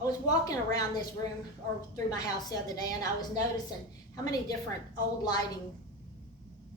I was walking around this room or through my house the other day, and I was noticing how many different old lighting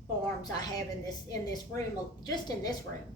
forms I have in this room, just in this room.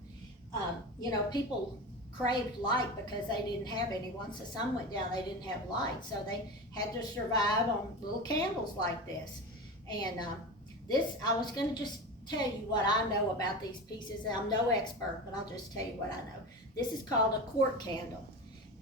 People craved light because they didn't have any. Once the sun went down, they didn't have light, so they had to survive on little candles like this. And I was going to just tell you what I know about these pieces. I'm no expert, but I'll just tell you what I know. This is called a court candle,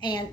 and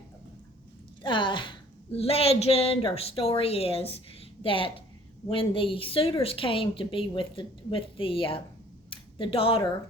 legend or story is that when the suitors came to be with the daughter,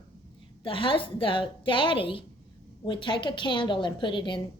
the daddy would take a candle and put it in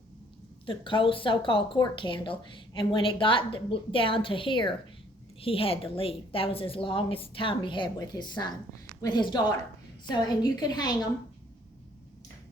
the so-called court candle, and when it got down to here, he had to leave. That was as long as time he had with his daughter. So, and you could hang them,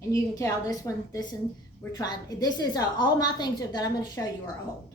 and you can tell this one, this is all my things that I'm going to show you are old.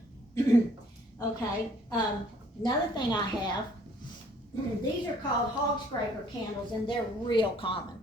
Okay, another thing I have, these are called hog scraper candles, and they're real common.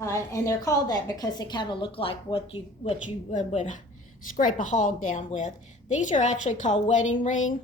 And they're called that because they kind of look like what you would scrape a hog down with. These are actually called wedding ring,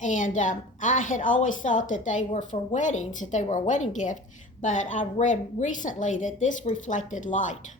and I had always thought that they were for weddings, that they were a wedding gift, but I read recently that this reflected light.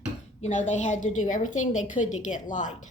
They had to do everything they could to get light.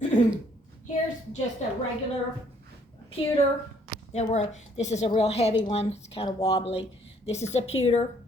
Here's just a regular pewter. This is a real heavy one. It's kind of wobbly. This is a pewter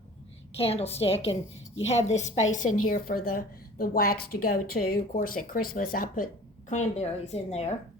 candlestick, and you have this space in here for the wax to go to. Of course, at Christmas, I put cranberries in there.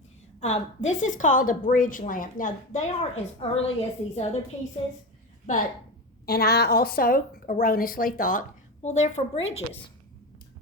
This is called a bridge lamp. Now, they aren't as early as these other pieces, and I also erroneously thought, well, they're for bridges.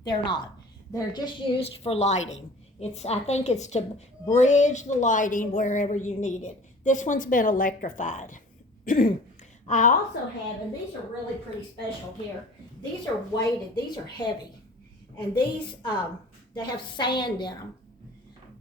They're not. They're just used for lighting. I think it's to bridge the lighting wherever you need it. This one's been electrified. I also have, and these are really pretty special here, these are weighted, these are heavy, and these, they have sand in them.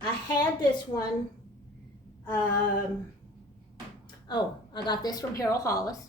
I had this one, I got this from Harold Hollis,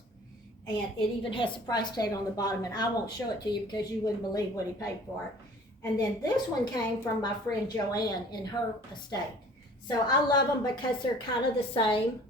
and it even has the price tag on the bottom, and I won't show it to you because you wouldn't believe what he paid for it. And then this one came from my friend Joanne in her estate. So I love them because they're kind of the same.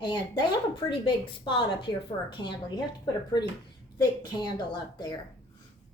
And they have a pretty big spot up here for a candle. You have to put a pretty thick candle up there.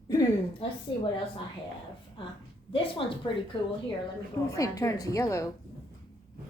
Let's see what else I have. This one's pretty cool. Here, let me go around. I think it turns yellow.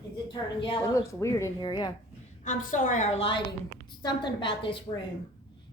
Is it turning yellow? It looks weird in here, yeah. I'm sorry, our lighting. Something about this room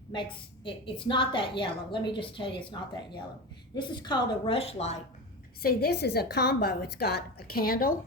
makes it's not that yellow. Let me just tell you, it's not that yellow. This is called a rush light. See, this is a combo. It's got a candle,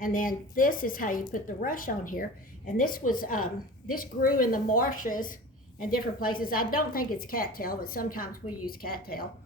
and then this is how you put the rush on here. And this was, this grew in the marshes and different places. I don't think it's cattail, but sometimes we use cattail.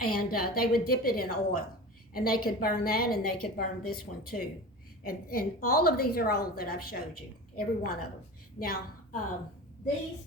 And they would dip it in oil, and they could burn that, and they could burn this one too. And all of these are old that I've showed you, every one of them. Now, these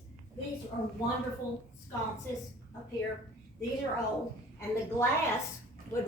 are wonderful sconces up here. These are old, and the glass would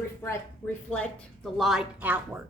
reflect the light outward.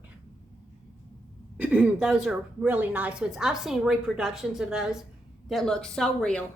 Those are really nice ones. I've seen reproductions of those that look so real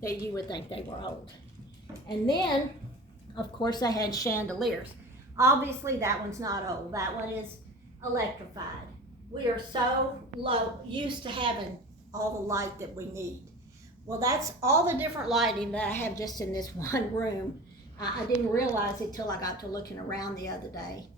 that you would think they were old. And then, of course, I had chandeliers. Obviously, that one's not old. That one is electrified. We are so used to having all the light that we need. Well, that's all the different lighting that I have just in this one room. I didn't realize it till I got to looking around the other day.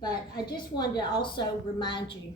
But I just wanted to also remind you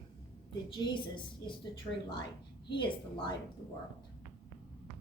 that Jesus is the true light. He is the light of the world.